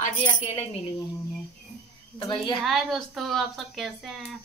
आज ये अकेले मिली हैं। तो भैया हाय दोस्तों, आप सब कैसे हैं?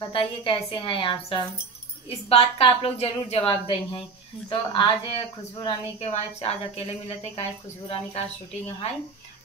बताइए कैसे हैं आप सब। इस बात का आप लोग जरूर जवाब दें। तो आज खुशबू रानी के वाइफ आज अकेले मिले थे, क्या खुशबू रानी का शूटिंग है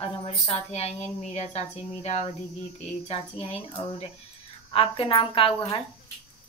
और हमारे साथ आई हैं मीरा चाची, मीरा अवधि गीत चाची हैं। और आपका नाम क्या हुआ है?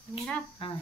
मेरा हाँ,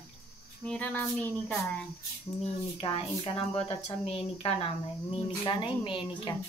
मेरा नाम मेनिका है। मीनिका, इनका नाम बहुत अच्छा मेनिका नाम है, मीनिका नहीं मेनिका।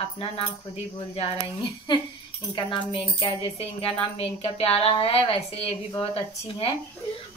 अपना नाम खुद ही भूल जा रही हैं। इनका नाम मेनका है, जैसे इनका नाम मेनका प्यारा है वैसे ये भी बहुत अच्छी हैं।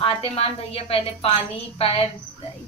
आते मान भैया पहले पानी पैर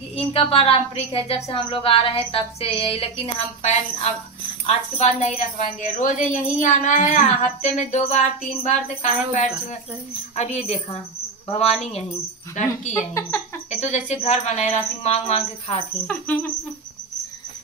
इनका पारंपरिक है, जब से हम लोग आ रहे हैं तब से यही, लेकिन हम पैर अब आज के बाद नहीं रखवाएंगे, रोज यही आना है। हफ्ते में 2 बार 3 बार से कहाँ पैर छुए। और ये देखा भवानी यही लड़की यही, ये तो जैसे घर बनाए रहती, मांग मांग के खाती।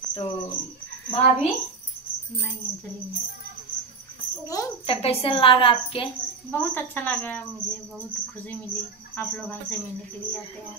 तो भाभी नहीं चलिए। तो कैसे लगा आपके? बहुत अच्छा लगा, मुझे बहुत खुशी मिली। आप लोग हमसे मिलने के लिए आते हैं।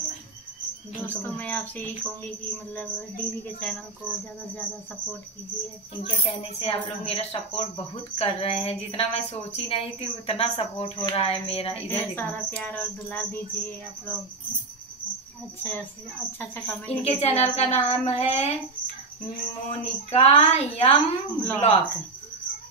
दोस्तों मैं आपसे यही कहूँगी कि मतलब दीदी के चैनल को ज़्यादा से ज़्यादा सपोर्ट कीजिए। इनके कहने से आप लोग मेरा सपोर्ट बहुत कर रहे हैं, जितना मैं सोची नहीं थी उतना सपोर्ट हो रहा है मेरा। इधर सारा प्यार और दुलार दीजिए आप लोग। अच्छा कमेंट। इनके चैनल का नाम है मोनिका यम ब्लॉग,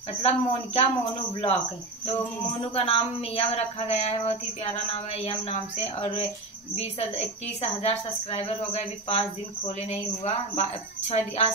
मतलब मोनिका मोनू ब्लॉग। तो मोनू का नाम यम रखा गया है, बहुत ही प्यारा नाम है यम नाम से। और 21,000 सब्सक्राइबर हो गए, अभी 5 दिन खोले नहीं हुआ, आज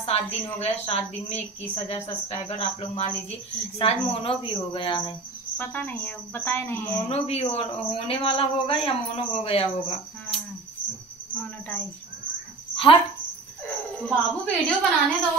7 दिन हो गया। 7 दिन में 21,000 सब्सक्राइबर आप लोग मान लीजिए। शायद मोनो भी हो गया है, पता नहीं है, बताए नहीं। मोनो भी होने वाला होगा या मोनो हो गया होगा। मोनेटाइज। हट बाबू वीडियो बनाने दो।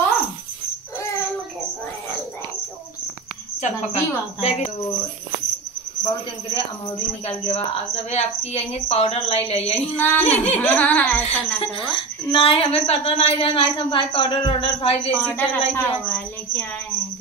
चल पकड़। तो बहुत इनके अमौरी निकल गया। अब जब आपकी यही पाउडर लाई ले ना ऐसा ना करो। नहीं हमें पता नहीं रहना, हम भाई पाउडर ऑर्डर भाई बेची लेके आए हैं।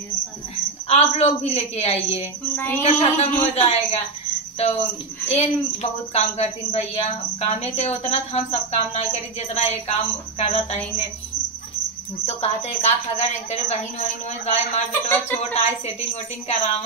आप लोग भी लेके आइए, इनका खत्म हो जाएगा। तो इन बहुत काम करती भैया, कामे के उतना हम सब काम नहीं करी जितना ये काम करत है। तो कहते एक आख अगर करे बहन वहीन हो गाय मार बेटवा छोट आए सेटिंग वोटिंग कराम।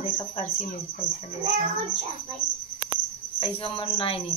देखा पर्सी में पैसा लेता, पैसा मन नहीं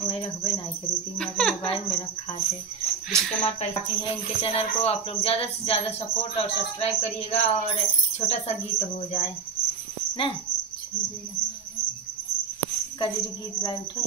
वही रखबे नहीं करी थी, मोबाइल में रखा थे जिसके मार पैसा है। इनके चैनल को आप लोग ज्यादा से ज्यादा सपोर्ट और सब्सक्राइब करिएगा और छोटा सा गीत हो जाए ना, कजरी गीत गाय उठे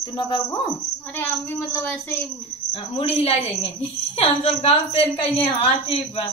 तू न गाऊ। अरे हम भी मतलब ऐसे ही मुड़ी हिला जाएंगे। हम सब गाँव से कहेंगे हाँ ठीक बा,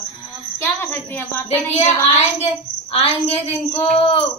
क्या कर सकते हैं। बात देखिए आएंगे तो इनको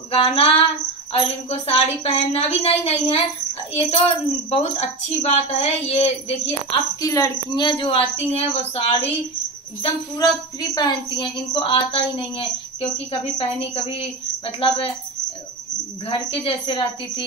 गाना और इनको साड़ी पहनना भी नहीं है। ये तो बहुत अच्छी बात है। ये देखिए अब की लड़कियां जो आती हैं वो साड़ी एकदम पूरा फ्री पहनती हैं, इनको आता ही नहीं है क्योंकि कभी पहनी कभी मतलब घर के जैसे रहती थी,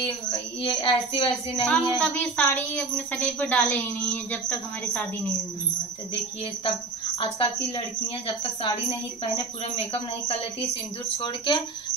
ये ऐसी वैसी नहीं हम है। कभी साड़ी अपने शरीर पर डाले ही नहीं है जब तक हमारी शादी नहीं हुई। तो देखिए तब आजकल की लड़कियां जब तक साड़ी नहीं पहने पूरा मेकअप नहीं कर लेती सिंदूर छोड़ के,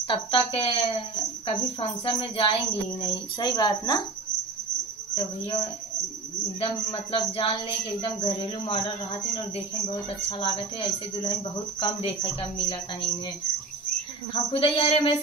तब तक कभी फंक्शन में जाएंगी ही नहीं। सही बात ना। तो भैया एकदम मतलब जान ले कि एकदम घरेलू मॉडल रहा थी और देखे में बहुत अच्छा लागत है। ऐसे दुल्हन बहुत कम देखा कम मिला था इन्हें। हम खुद ही यार मेरे